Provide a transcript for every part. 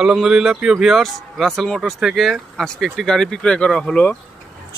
আলহামদুলিল্লাহ প্রিয় viewers, Rasel motors থেকে আজকে একটি গাড়ি বিক্রয় করা হলো।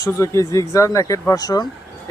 Suzuki Gixxer naked version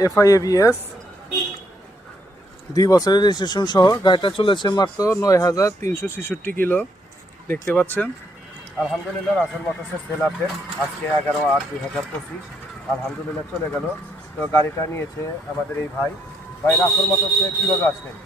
FI ABS 2 বছরের রেজিস্ট্রেশন সহ। গাড়িটা চলেছে মাত্র 9,366 কিলো। দেখতে পাচ্ছেন। আলহামদুলিল্লাহ রাসেল মোটরসের সেল আপডেট আজকে 11/8/2025 আলহামদুলিল্লাহ চলে গেল। তো গাড়িটা নিয়েছে আমাদের এই ভাই রাসেল মোটরসে কীভাবে আসলেন?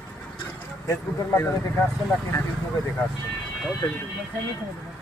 ফেসবুকের মাধ্যমে দেখে আসছেন নাকি ইউটিউবে দেখে আসছেন?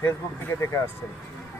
ফেসবুক থেকে দেখে আসছেন।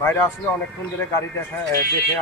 ভাইরা আসলে অনেকক্ষণ ধরে গাড়ি দেখে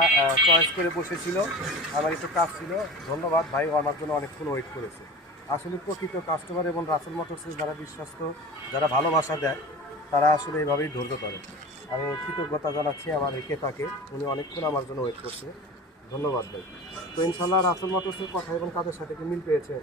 চয়েস করে বসেছিল। আমার একটু কাজ ছিল। ধন্যবাদ ভাই, আমার জন্য অনেকক্ষণ ওয়েট করেছে। আসলে প্রকৃত কাস্টমার এবং রাসেল মোটরসের যারা বিশ্বস্ত, যারা ভালোবাসা দেয়, তারা আসলে এইভাবেই ধৈর্য ধরে। আমি কৃতজ্ঞতা জানাচ্ছি আমার এই ক্রেতাকে, উনি অনেকক্ষণ আমার জন্য ওয়েট করছে। ধন্যবাদ ভাই। তো ইনশাল্লাহ রাসেল মোটরসের কথা এবং তাদের সাথে কি মিল পেয়েছে?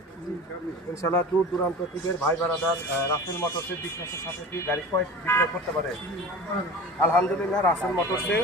ইনশাল্লাহ দূর দূরান্ত থেকে ভাই বারাদার রাসেল মোটরসের বিশ্বাসের সাথে কি গাড়ি বিক্রয় করতে পারে? আলহামদুলিল্লাহ রাসেল মোটরসে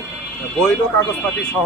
বৈধ কাগজপাতি সহ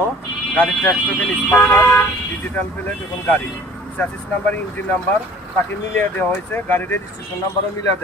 গাড়ির tax token, smart card, digital plate এবং গাড়ি চ্যাসিস নাম্বার, ইঞ্জিন নাম্বার তাকে মিলিয়ে দেওয়া হয়েছে। গাড়ির রেজিস্ট্রেশন নাম্বারও মিলিয়ে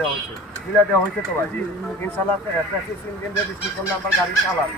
দেওয়া হয়েছে তো ভাই। ইনশাল্লাহ ট্যাক্সিস, ইঞ্জিন, রেজিস্ট্রেশন নাম্বার, গাড়ির কালার,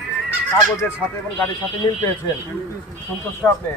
কাগজের সাথে এবং গাড়ির সাথে মিল পেয়েছেন। সন্তুষ্ট আপনি?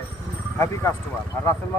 Happy customer. আর রাসেল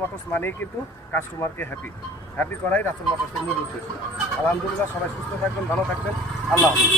মোটরস মানেই কিন্তু কাস্টমারকে হ্যাপি করাই রাসেল মোটরসের মূল উদ্দেশ্য। আলহামদুলিল্লাহ, সবাই সুস্থ থাকবেন, ভালো থাকবেন। আল্লাহ হাফেজ।